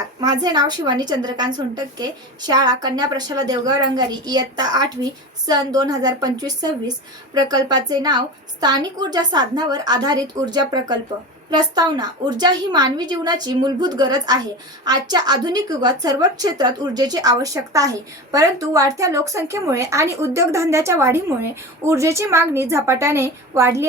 नमस्कार, माझे नाव शिवानी चंद्रकांत सोनटक्के, शाळा कन्या प्रशाला देवगाव रंगारी, इयत्ता 8वी, सन 2025-26. प्रकल्पाचे नाव स्थानिक ऊर्जा साधनावर आधारित ऊर्जा प्रकल्प. प्रस्तावना. ऊर्जा ही मानवी जीवनाची मूलभूत गरज आहे. आजच्या आधुनिक युगात सर्वच क्षेत्रात ऊर्जेची आवश्यकता आहे, परंतु वाढत्या लोकसंख्येमुळे आणि उद्योगधंद्याच्या वाढीमुळे ऊर्जेची मागणी झपाट्याने वाढली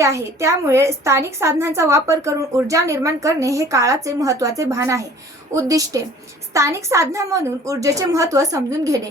आहे. त्यामुळे स्थानिक साधनांचा वापर करून ऊर्जा निर्माण करणे हे काळाचे महत्त्वाचे भान आहे. उद्दिष्टे. स्थानिक साधनांमधून ऊर्जेचे महत्त्व समजून घेणे,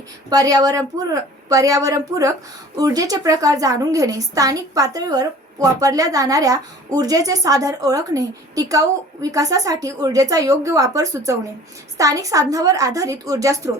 पर्यावरणपूरक ऊर्जेचे प्रकार जाणून घेणे, स्थानिक पातळीवर वापरल्या जाणाऱ्या ऊर्जेचे साधन ओळखणे, टिकाऊ विकासासाठी ऊर्जेचा योग्य वापर सुचवणे. स्थानिक साधनावर आधारित ऊर्जा स्रोत.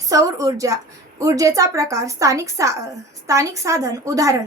सौर ऊर्जा. ऊर्जेचा प्रकार. स्थानिक साधन. उदाहरण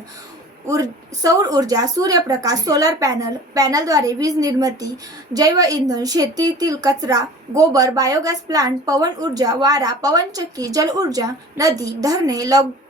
सौर ऊर्जा, सूर्यप्रकाश, सोलर पॅनलद्वारे वीज निर्मिती, जैव इंधन, शेतीतील कचरा, गोबर, बायोगॅस प्लांट, पवन ऊर्जा, वारा, पवनचक्की, जल ऊर्जा, नदी, धरणे,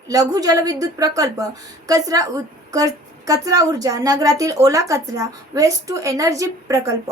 लघु जलविद्युत प्रकल्प, कचरा ऊर्जा, नगरातील ओला कचरा, वेस्ट टू एनर्जी प्रकल्प.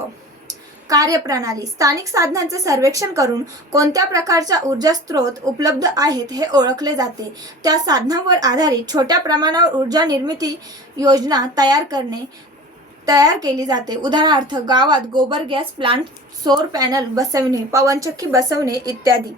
कार्यप्रणाली. स्थानिक साधनांचे सर्वेक्षण करून कोणत्या प्रकारच्या ऊर्जा स्रोत उपलब्ध आहेत हे ओळखले जाते. त्या साधनांवर आधारित छोट्या प्रमाणावर ऊर्जा निर्मिती योजना तयार केली जाते. उदाहरणार्थ, गावात गोबर गॅस प्लांट, सौर पॅनल बसवणे, पवनचक्की बसवणे इत्यादी.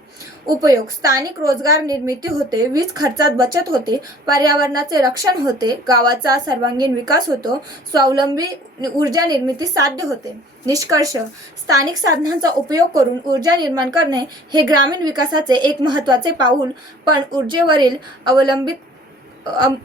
उपयोग. स्थानिक रोजगार निर्मिती होते, वीज खर्चात बचत होते, पर्यावरणाचे रक्षण होते, गावाचा सर्वांगीण विकास होतो, स्वावलंबी ऊर्जा निर्मिती साध्य होते. निष्कर्ष. स्थानिक साधनांचा उपयोग करून ऊर्जा निर्माण करणे हे ग्रामीण विकासाचे एक महत्त्वाचे पाऊल, पण ऊर्जेवरील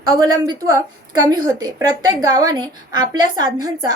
अवलंबित्व कमी होते. प्रत्येक गावाने आपल्या साधनांचा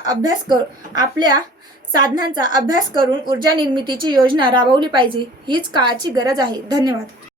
अभ्यास करून ऊर्जा निर्मितीची योजना राबवली पाहिजे. हीच काळाची गरज आहे. धन्यवाद.